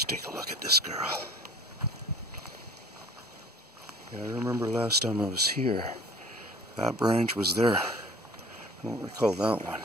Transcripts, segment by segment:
Let's take a look at this girl. Yeah, I remember last time I was here, that branch was there. I don't recall that one,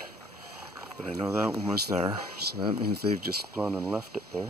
but I know that one was there, so that means they've just gone and left it there.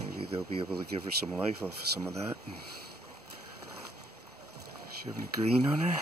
Maybe they'll be able to give her some life off of some of that. Does she have any green on her?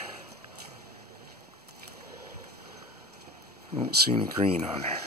I don't see any green on her.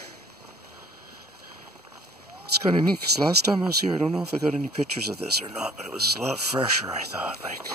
It's kind of neat, because last time I was here, I don't know if I got any pictures of this or not, but it was a lot fresher, I thought. Like, it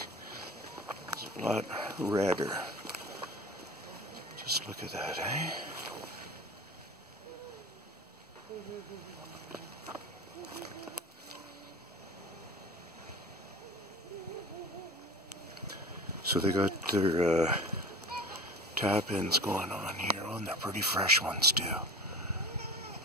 was a lot redder. Just look at that, eh? So they got their tap-ins going on here. Oh, and they're pretty fresh ones too.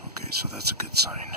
Okay, so that's a good sign.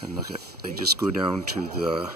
And look at, they just go down to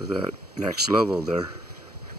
that next level there.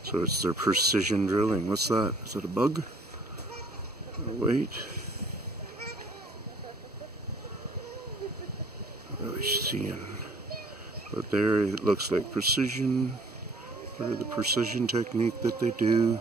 So it's their precision drilling. What's that? Is that a bug? Oh, wait. What are we seeing? But there it looks like precision. Part of the precision technique that they do.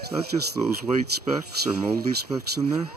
Is that just those white specks or moldy specks in there?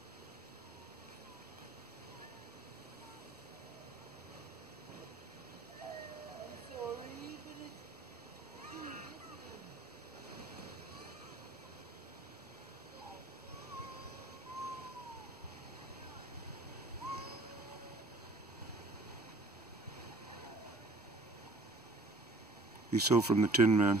You saw from the Tin Man.